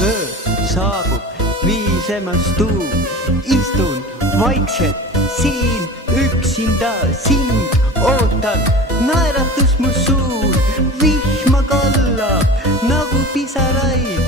öö saabub, viisemas tuum, istun vaikselt siin üksinda, sind ootan, naeratus mu suur, vihma kallab nagu pisaraid.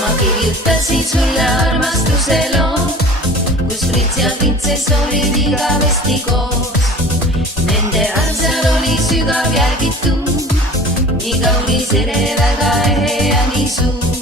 Ma kirjutasin sulle armastuse loo, kus prints ja printsess olid igavesti koos. Nende armsal oli sügav järgitud, nii kaunis ere, väga ehe ja nii suur.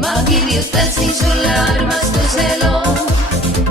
Ma kirjutasin sulle armastuse loo,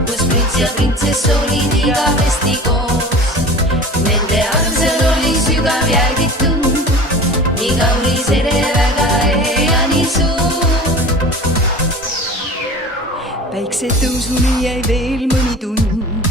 kus prints ja printsess olid igavesti koos. Nende armsal oli sügav järgitud, nii kaunis ere, väga ehe ja nii suur. Päiksetõusuni jäi veel mõni tund,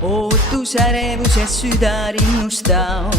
ootus ärevus ja süda rinnustab.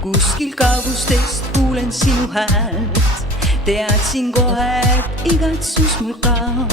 Kuskil kaugustest kuulen sinu häält, teadsin kohe, et igatsus mul kaob.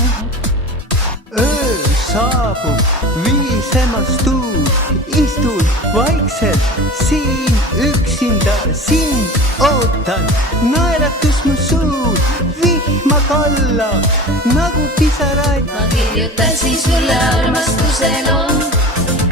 öö saabub, viisemas tuum, istun vaikselt siin üksinda, sind ootan, naeratus mu suur, vihma kallab nagu pisaraid. Ma kirjutasin sulle armastuse loo,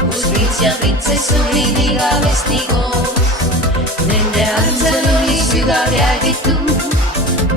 kus prints ja printsess olid igavesti koos. Nende armsal oli sügav järgitud,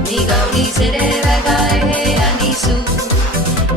nii kaunis ere, väga ehe ja nii suur.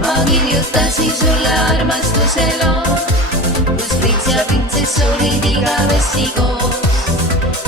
Ma kirjutasin sulle armastuse loo, kus prints ja printsess olid igavesti koos.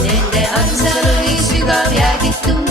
Nende armsal oli sügav järgitud,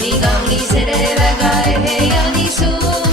nii kaunis ere, väga ehe ja nii suur.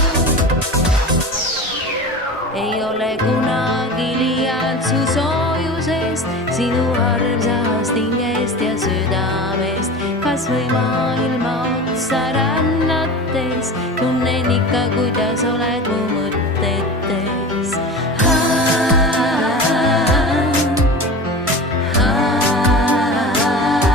Ei ole kunagi liialt su soojusest, sinu armsast hingest ja südamest. Kas või maailma otsa rännates, tunnen ikka, kuidas oled mu mõtetes.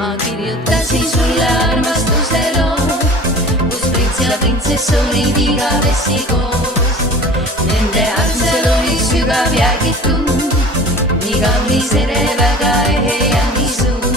Ma kirjutasin sulle armastuse loo, kus prints ja printsess olid igavesti koos. Nende armsal oli sügav järgitud, nii kaunis ere, väga ehe ja nii suur.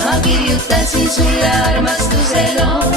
Ma kirjutasin sulle armastuse loo,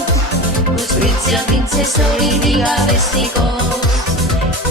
kus prints ja printsess olid igavesti koos.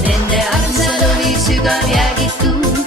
Nende armsal oli sügav järgitud,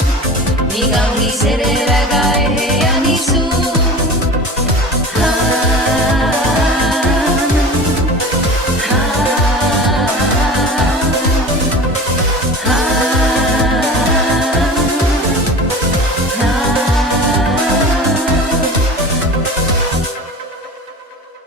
nii kaunis ere,